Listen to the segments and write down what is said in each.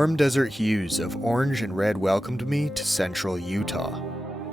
warm desert hues of orange and red welcomed me to central Utah.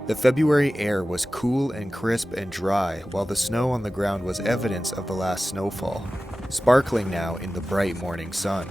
The February air was cool and crisp and dry, while the snow on the ground was evidence of the last snowfall, sparkling now in the bright morning sun.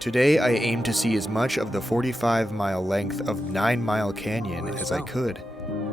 Today I aim to see as much of the 45-mile length of 9 Mile Canyon as I could,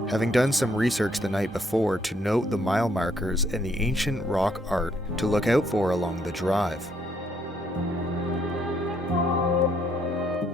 having done some research the night before to note the mile markers and the ancient rock art to look out for along the drive.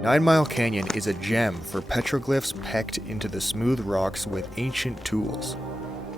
9 Mile Canyon is a gem for petroglyphs pecked into the smooth rocks with ancient tools.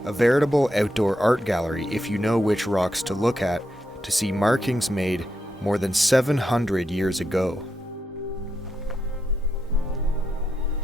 A veritable outdoor art gallery if you know which rocks to look at to see markings made more than 700 years ago.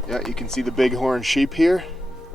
Yeah, you can see the bighorn sheep here.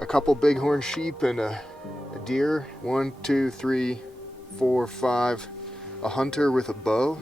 A couple bighorn sheep and a deer. 1, 2, 3, 4, 5. A hunter with a bow.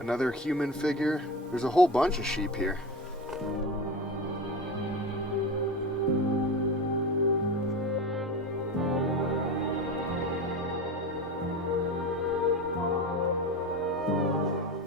Another human figure. There's a whole bunch of sheep here.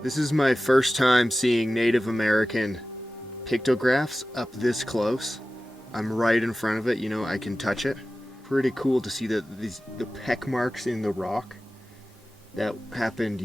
This is my first time seeing Native American pictographs up this close. I'm right in front of it, I can touch it. Pretty cool to see the peck marks in the rock. That happened,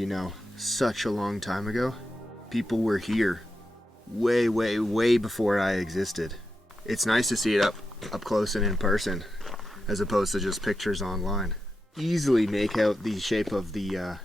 such a long time ago. People were here way, way, way before I existed. It's nice to see it up close and in person, as opposed to just pictures online. Easily make out the shape of the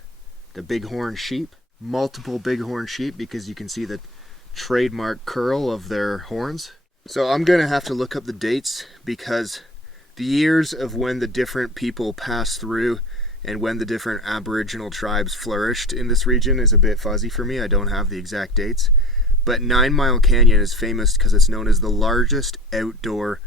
bighorn sheep. Multiple bighorn sheep, because you can see the trademark curl of their horns. So I'm gonna have to look up the dates, because the years of when the different people passed through and when the different Aboriginal tribes flourished in this region is a bit fuzzy for me. I don't have the exact dates. But 9 Mile Canyon is famous because it's known as the largest outdoor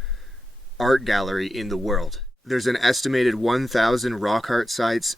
art gallery in the world. There's an estimated 1,000 rock art sites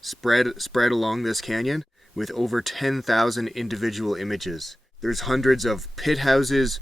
spread along this canyon, with over 10,000 individual images. There's hundreds of pit houses,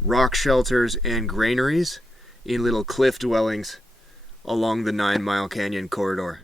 rock shelters, and granaries in little cliff dwellings along the 9 Mile Canyon corridor.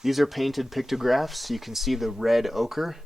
These are painted pictographs. You can see the red ochre.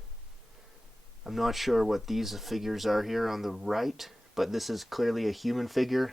I'm not sure what these figures are here on the right, but this is clearly a human figure.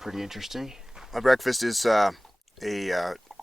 Pretty interesting. My breakfast is a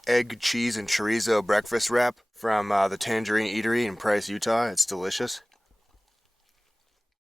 egg, cheese, and chorizo breakfast wrap from the Tangerine Eatery in Price, Utah. It's delicious.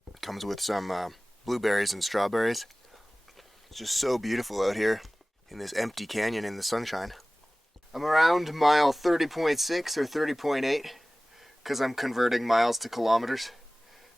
It comes with some blueberries and strawberries. It's just so beautiful out here in this empty canyon in the sunshine. I'm around mile 30.6 or 30.8 because I'm converting miles to kilometers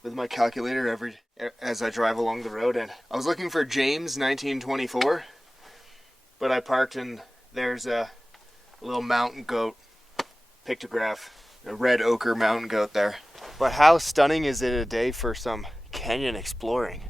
with my calculator as I drive along the road. And I was looking for James 1924, but I parked and there's a little mountain goat pictograph, a red ochre mountain goat there. But how stunning is it a day for some canyon exploring?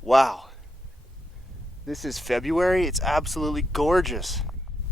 Wow. This is February. It's absolutely gorgeous.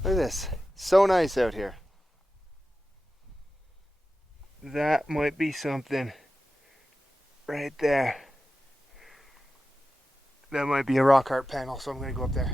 Look at this. So nice out here. That might be something right there. That might be a rock art panel, so I'm going to go up there.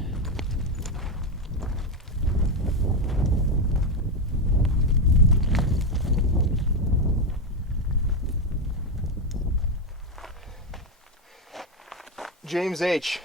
James H.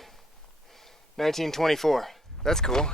1924. That's cool.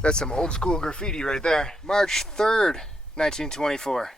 That's some old school graffiti right there. March 3rd, 1924.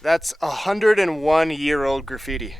That's 101-year-old graffiti,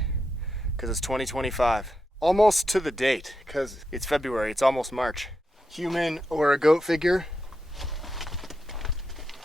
because it's 2025. Almost to the date, because it's February, it's almost March. Human or a goat figure.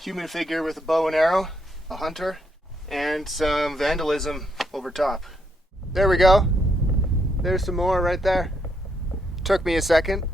Human figure with a bow and arrow, a hunter, and some vandalism over top. There we go. There's some more right there. Took me a second.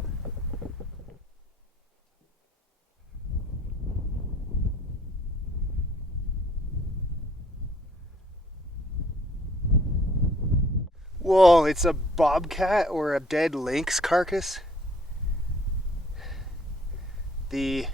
Whoa, it's a bobcat or a dead lynx carcass. The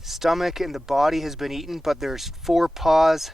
stomach and the body has been eaten, but there's 4 paws,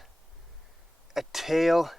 a tail,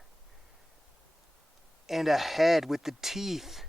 and a head with the teeth.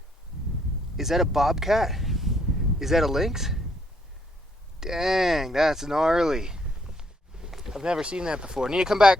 Is that a bobcat? Is that a lynx? Dang, that's gnarly. I've never seen that before. Need to come back.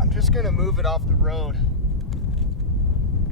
I'm just gonna move it off the road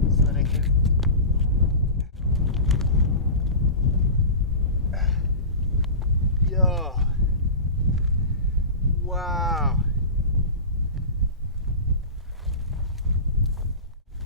so that I can. Yo. Wow.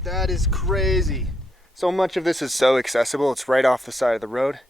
That is crazy. So much of this is so accessible. It's right off the side of the road.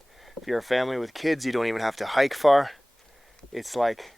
If you're a family with kids, you don't even have to hike far. It's like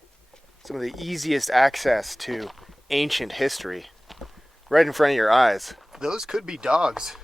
some of the easiest access to ancient history right in front of your eyes. Those could be dogs.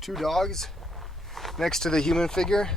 2 dogs next to the human figure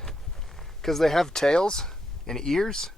because they have tails and ears.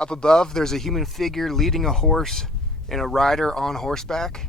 Up above, there's a human figure leading a horse and a rider on horseback,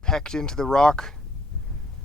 pecked into the rock.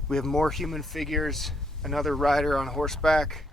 We have more human figures, another rider on horseback.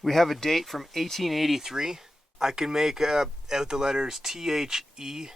We have a date from 1883. I can make out the letters THE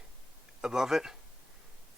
above it,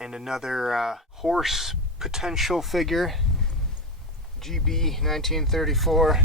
and another horse potential figure, GB 1934,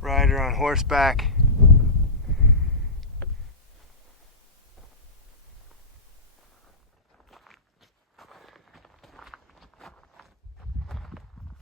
rider on horseback.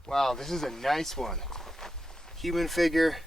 Wow, this is a nice one. Human figure,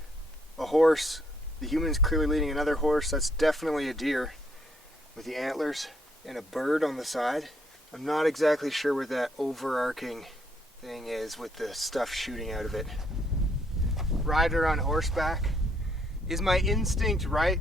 a horse. The human's clearly leading another horse. That's definitely a deer with the antlers and a bird on the side. I'm not exactly sure what that overarching thing is with the stuff shooting out of it. Rider on horseback. Is my instinct right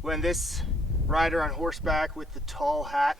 when this rider on horseback with the tall hat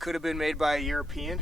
could have been made by a European?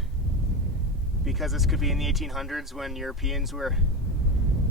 Because this could be in the 1800s when Europeans were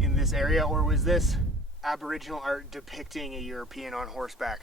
in this area, or was this Aboriginal art depicting a European on horseback?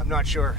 I'm not sure.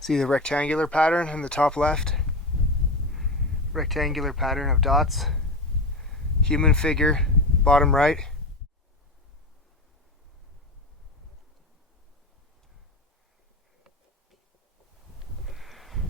See the rectangular pattern in the top left? Rectangular pattern of dots. Human figure, bottom right.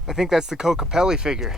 I think that's the Kokopelli figure.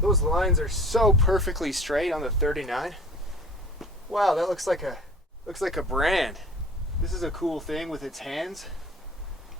Those lines are so perfectly straight on the 39. Wow, that looks like a brand. This is a cool thing with its hands.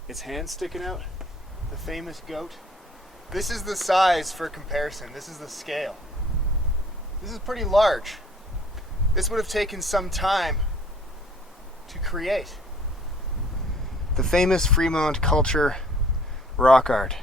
Its hands sticking out. The famous goat. This is the size for comparison. This is the scale. This is pretty large. This would have taken some time to create. The famous Fremont culture rock art.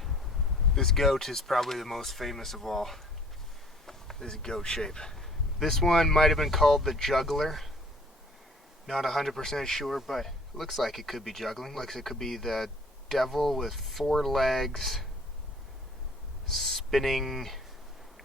This goat is probably the most famous of all. This goat shape. This one might have been called the juggler. Not 100% sure, but it looks like it could be juggling. Looks like it could be the devil with 4 legs, spinning,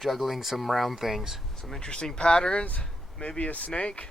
juggling some round things. Some interesting patterns. Maybe a snake.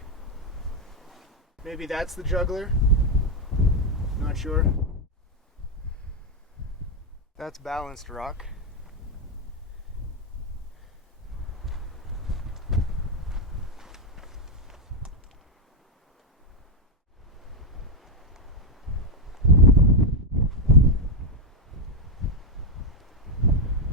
Maybe that's the juggler. Not sure. That's balanced rock.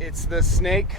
It's the snake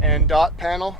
and dot panel.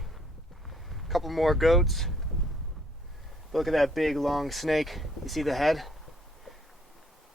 A couple more goats. Look at that big long snake. You see the head?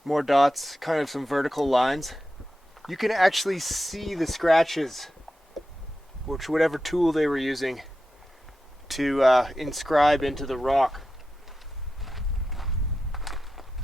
More dots, kind of some vertical lines. You can actually see the scratches, which whatever tool they were using to inscribe into the rock.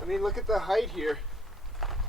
I mean, look at the height here.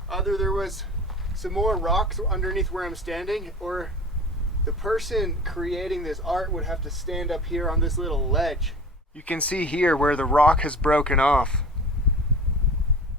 Either there was some more rocks underneath where I'm standing, or the person creating this art would have to stand up here on this little ledge. You can see here where the rock has broken off.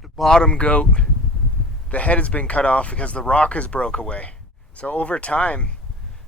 The bottom goat, the head has been cut off because the rock has broke away. So over time,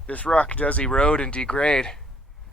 this rock does erode and degrade.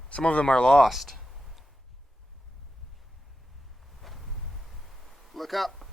Some of them are lost. Look up.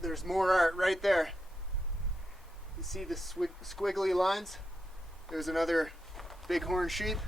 There's more art right there. You see the squiggly lines? There's another Bighorn sheep,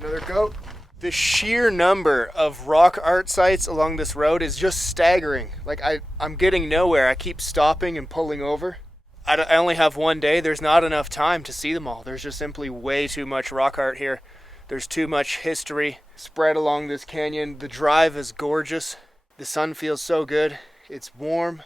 another goat. The sheer number of rock art sites along this road is just staggering. Like I'm getting nowhere. I keep stopping and pulling over. I only have one day. There's not enough time to see them all. There's just simply way too much rock art here. There's too much history spread along this canyon. The drive is gorgeous. The sun feels so good. It's warm.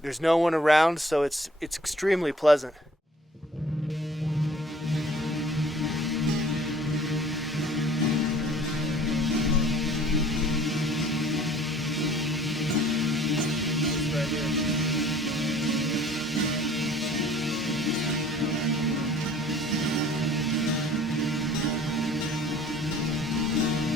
There's no one around, so it's extremely pleasant.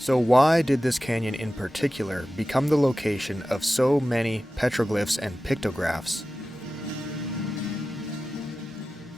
So why did this canyon in particular become the location of so many petroglyphs and pictographs?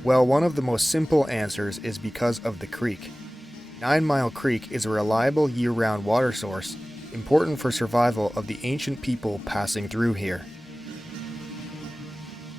Well, one of the most simple answers is because of the creek. 9 Mile Creek is a reliable year-round water source, important for survival of the ancient people passing through here.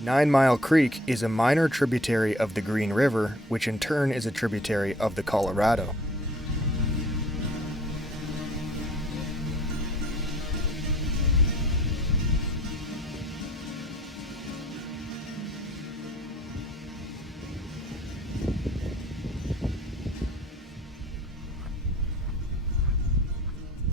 9 Mile Creek is a minor tributary of the Green River, which in turn is a tributary of the Colorado.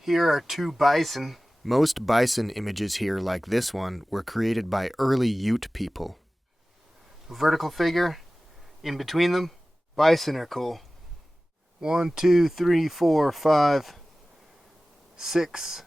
Here are 2 bison. Most bison images here, like this one, were created by early Ute people. A vertical figure in between them. Bison are cool. 1, 2, 3, 4, 5, 6,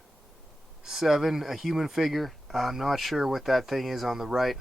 7. A human figure. I'm not sure what that thing is on the right.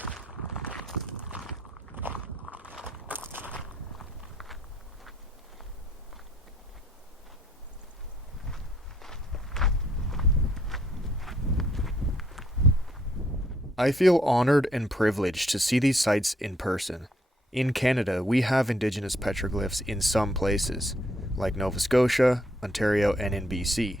I feel honored and privileged to see these sites in person. In Canada, we have Indigenous petroglyphs in some places, like Nova Scotia, Ontario, and in BC.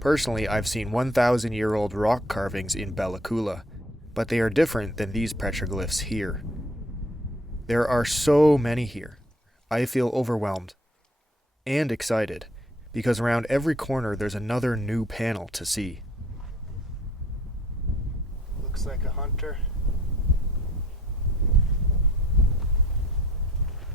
Personally, I've seen 1,000-year-old rock carvings in Bella Coola, but they are different than these petroglyphs here. There are so many here. I feel overwhelmed and excited, because around every corner there's another new panel to see. Looks like a hunter.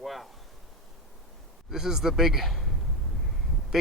Wow. This is the big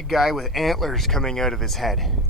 guy with antlers coming out of his head.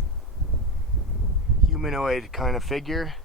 Humanoid kind of figure.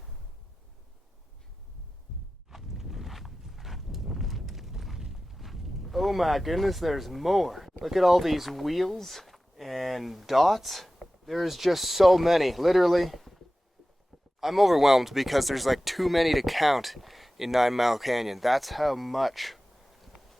Oh my goodness, there's more. Look at all these wheels and dots. There's just so many, literally. I'm overwhelmed because there's like too many to count in 9 Mile Canyon. That's how much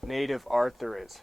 native art there is.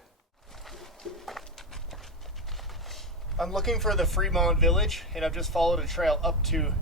I'm looking for the Fremont village, and I've just followed a trail up to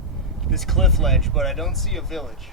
this cliff ledge, but I don't see a village.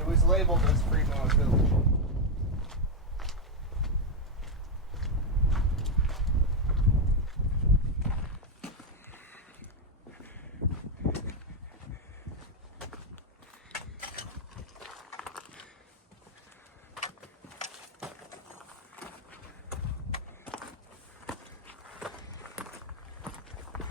It was labeled as Fremont Village.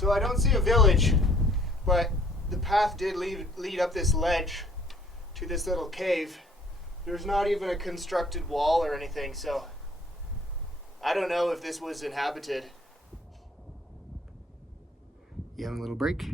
So I don't see a village, but the path did lead up this ledge to this little cave. There's not even a constructed wall or anything, so I don't know if this was inhabited. You having a little break?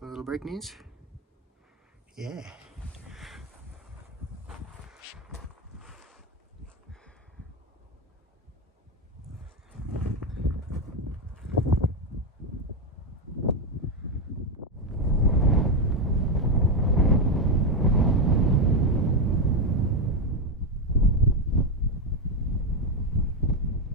A little break, knees? Yeah.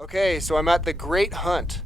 Okay, so I'm at the Great Hunt,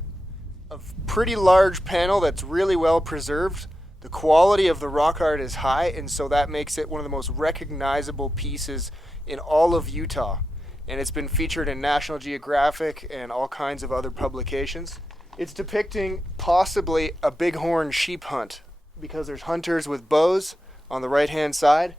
a pretty large panel that's really well preserved. The quality of the rock art is high, and so that makes it one of the most recognizable pieces in all of Utah. And it's been featured in National Geographic and all kinds of other publications. It's depicting possibly a bighorn sheep hunt, because there's hunters with bows on the right-hand side,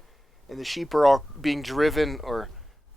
and the sheep are all being driven or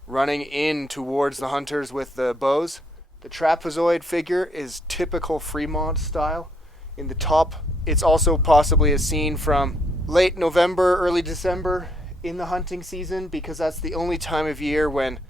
running in towards the hunters with the bows. The trapezoid figure is typical Fremont style. In the top, it's also possibly a scene from late November, early December in the hunting season, because that's the only time of year when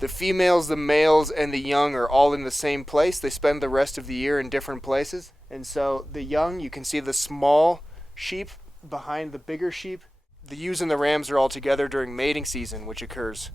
the females, the males, and the young are all in the same place. They spend the rest of the year in different places. And so the young, you can see the small sheep behind the bigger sheep. The ewes and the rams are all together during mating season, which occurs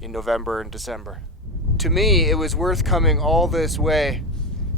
in November and December. To me, it was worth coming all this way,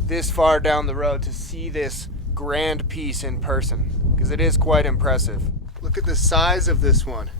this far down the road, to see this grand piece in person, because it is quite impressive. Look at the size of this one.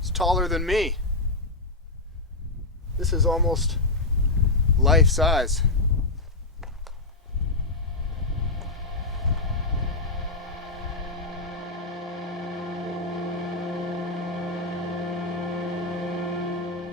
It's taller than me. This is almost life size.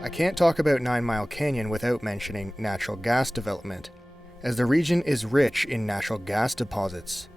I can't talk about 9 Mile Canyon without mentioning natural gas development, as the region is rich in natural gas deposits.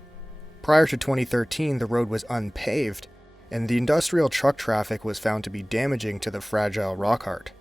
Prior to 2013, the road was unpaved, and the industrial truck traffic was found to be damaging to the fragile rock art.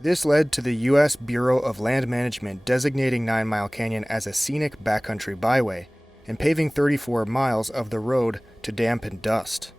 This led to the U.S. Bureau of Land Management designating 9 Mile Canyon as a scenic backcountry byway and paving 34 miles of the road to dampen dust.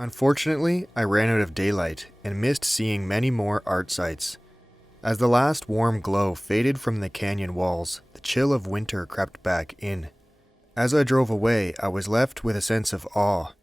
Unfortunately, I ran out of daylight and missed seeing many more art sites. As the last warm glow faded from the canyon walls, the chill of winter crept back in. As I drove away, I was left with a sense of awe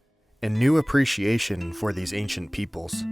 and new appreciation for these ancient peoples.